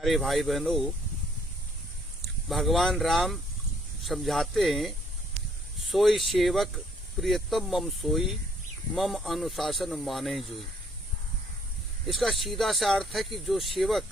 प्यारे भाई बहनों, भगवान राम समझाते हैं, सोई सेवक प्रियतम मम सोई, मम अनुशासन माने जोई। इसका सीधा सा अर्थ है कि जो सेवक,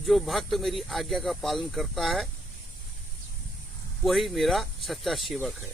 जो भक्त मेरी आज्ञा का पालन करता है वही मेरा सच्चा सेवक है।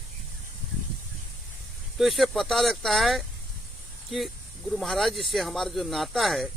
तो इससे पता लगता है कि गुरु महाराज जी से हमारा जो नाता है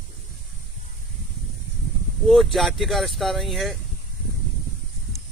वो जाति का रिश्ता नहीं है,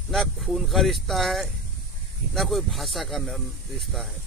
ना खून का रिश्ता है, ना कोई भाषा का रिश्ता है।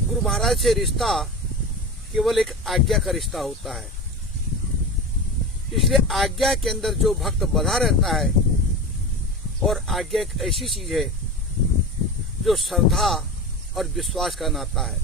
गुरु महाराज से रिश्ता केवल एक आज्ञा का रिश्ता होता है। इसलिए आज्ञा के अंदर जो भक्त बंधा रहता है, और आज्ञा एक ऐसी चीज है जो श्रद्धा और विश्वास का नाता है।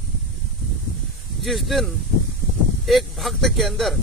जिस दिन एक भक्त के अंदर,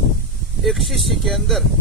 एक शिष्य के अंदर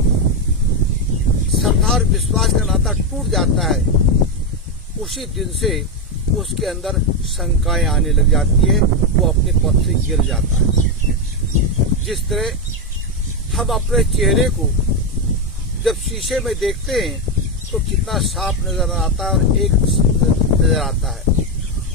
श्रद्धा और विश्वास का नाता टूट जाता है, उसी दिन से उसके अंदर शंकाएं आने लग जाती है, वो अपने पद से गिर जाता है। जिस तरह हम अपने चेहरे को जब शीशे में देखते हैं तो कितना साफ नजर आता है और एक नजर आता है,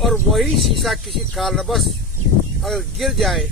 और वही शीशा किसी कारणवश अगर गिर जाए,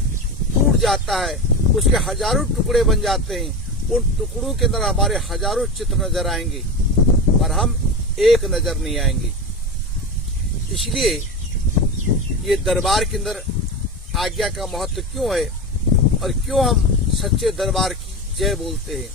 टूट जाता है, उसके हजारों टुकड़े बन जाते हैं। उन टुकड़ों के अंदर हमारे हजारों चित्र नजर आएंगे और हम एक नजर नहीं आएंगे। इसलिए ये दरबार के अंदर आज्ञा का महत्व क्यों है और क्यों हम सच्चे दरबार की जय बोलते हैं।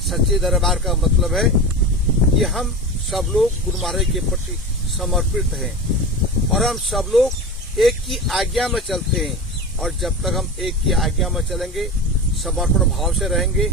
सच्चे दरबार का मतलब है कि हम सब लोग गुरु महाराज के प्रति समर्पित हैं और हम सब लोग एक की आज्ञा में चलते हैं। और जब तक हम एक की आज्ञा में चलेंगे, समर्पण भाव से रहेंगे,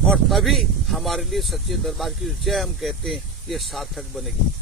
और तभी हमारे लिए सच्चे दरबार की जय हम कहते हैं ये सार्थक बनेगी।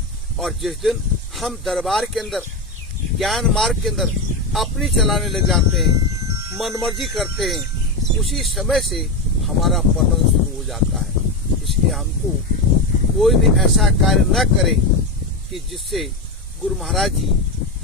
और जिस दिन हम दरबार के अंदर, ज्ञान मार्ग के अंदर अपनी चलाने लग जाते हैं, मनमर्जी करते हैं, उसी समय से हमारा पतन शुरू हो जाता है। इसलिए हमको कोई भी ऐसा कार्य न करे कि जिससे गुरु महाराज जी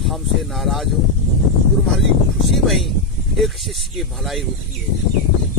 हमसे नाराज हो। गुरु महाराज जी की खुशी में ही एक शिष्य की भलाई होती है।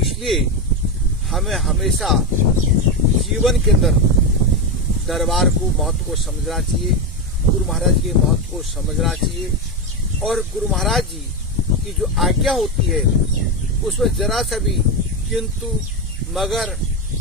इसलिए हमें हमेशा जीवन के अंदर दरबार को, महत्व को समझना चाहिए, गुरु महाराज के महत्व को समझना चाहिए, और गुरु महाराज जी की जो आज्ञा होती है उसमें जरा सा भी किंतु, मगर,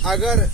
अगर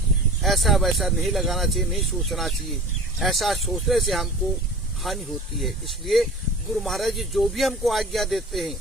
ऐसा वैसा नहीं लगाना चाहिए, नहीं सोचना चाहिए। ऐसा सोचने से हमको हानि होती है। इसलिए गुरु महाराज जी जो भी हमको आज्ञा देते हैं,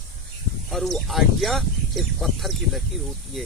और वो आज्ञा एक पत्थर की लकीर होती है।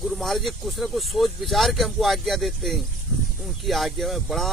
गुरु महाराज जी कुछ न कुछ सोच विचार के हमको आज्ञा देते हैं। उनकी आज्ञा में बड़ा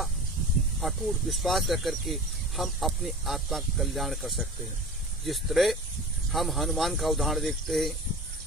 अटूट विश्वास रख करके हम अपनी आत्मा का कल्याण कर सकते हैं। जिस तरह हम हनुमान का उदाहरण देखते हैं,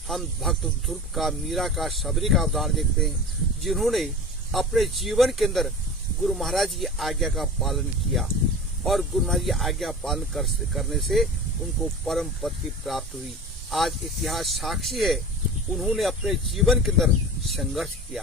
हम भक्त ध्रुव का, मीरा का, सबरी का उदाहरण देखते हैं, जिन्होंने अपने जीवन के अंदर गुरु महाराज की आज्ञा का पालन किया, और गुरु महाराज की आज्ञा पालन करने से उनको परम पद की प्राप्ति हुई। आज इतिहास साक्षी है, उन्होंने अपने जीवन के अंदर संघर्ष किया।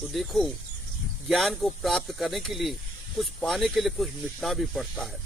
तो देखो, ज्ञान को प्राप्त करने के लिए, कुछ पाने के लिए कुछ मिटना भी पड़ता है।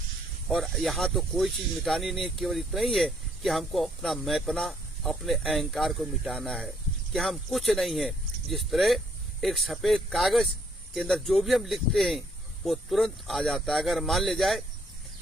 और यहाँ तो कोई चीज मिटानी नहीं, केवल इतना ही है कि हमको अपना मैंपना, अपने अहंकार को मिटाना है कि हम कुछ नहीं है। जिस तरह एक सफेद कागज के अंदर जो भी हम लिखते हैं वो तुरंत आ जाता है। अगर मान ले जाए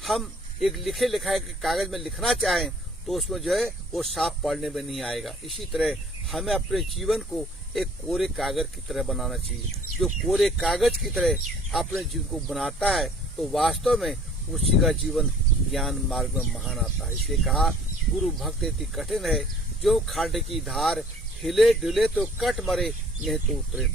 हम एक लिखे लिखाए के कागज में लिखना चाहें तो उसमें जो है वो साफ पढ़ने में नहीं आएगा। इसी तरह हमें अपने जीवन को एक कोरे कागज की तरह बनाना चाहिए। जो कोरे कागज की तरह अपने जीवन को बनाता है तो वास्तव में उसी का जीवन ज्ञान मार्ग में महान आता है। इसलिए कहा, गुरु भक्त इति कठिन है, जो खांड की धार, हिले डुले तो कट मरे, नहीं तो उतरे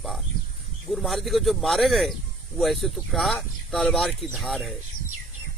पार। गुरु महाराज जी को जो मारे गए वो ऐसे तो कहा तलवार की धार है,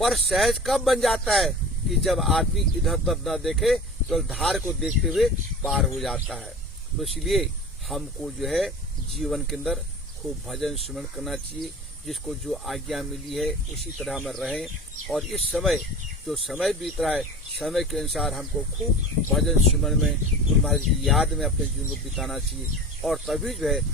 पर सहज कब बन जाता है कि जब आदमी इधर उधर न देखे तो धार को देखते हुए पार हो जाता है। तो इसलिए हमको जो है जीवन के अंदर खूब भजन स्मरण करना चाहिए। जिसको जो आज्ञा मिली है उसी तरह हम रहें, और इस समय जो समय बीत रहा है, समय के अनुसार हमको खूब भजन स्मरण में, गुरु महाराज की याद में अपने जीवन को बिताना चाहिए, और तभी जो है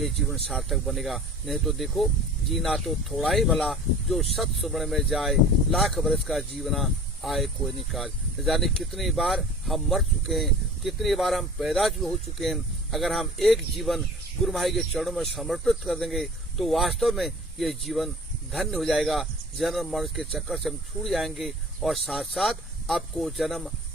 ये जीवन सार्थक बनेगा। नहीं तो देखो, जीना तो थोड़ा ही भला, जो सत स्मरण में जाए, लाख वर्ष का जीवना आए कोई नहीं काज। न जाने कितनी बार हम मर चुके हैं, कितनी बार हम पैदा हो चुके हैं। अगर हम एक जीवन गुरु महाराज के चरणों में समर्पित कर देंगे तो वास्तव में ये जीवन धन्य हो जाएगा। जन्म मरण के चक्कर से हम छूट जाएंगे और साथ साथ आपको जन्म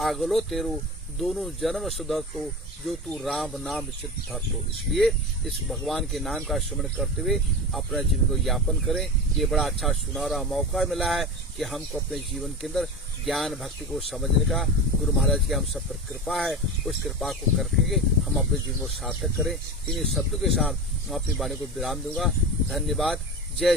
आगलो तेरो दोनों जन्म सुधरतो जो तू राम नाम चित धरतो। इसलिए इस भगवान के नाम का स्मरण करते हुए अपना जीवन को यापन करें। ये बड़ा अच्छा सुनहरा मौका मिला है कि हमको अपने जीवन के अंदर ज्ञान भक्ति को समझने का गुरु महाराज की हम सब पर कृपा है। उस कृपा को करके हम अपने जीवन को सार्थक करें। इन्हीं शब्दों के साथ मैं अपनी वाणी को विराम दूंगा। धन्यवाद। जय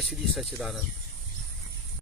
श्री सच्चिदानंद।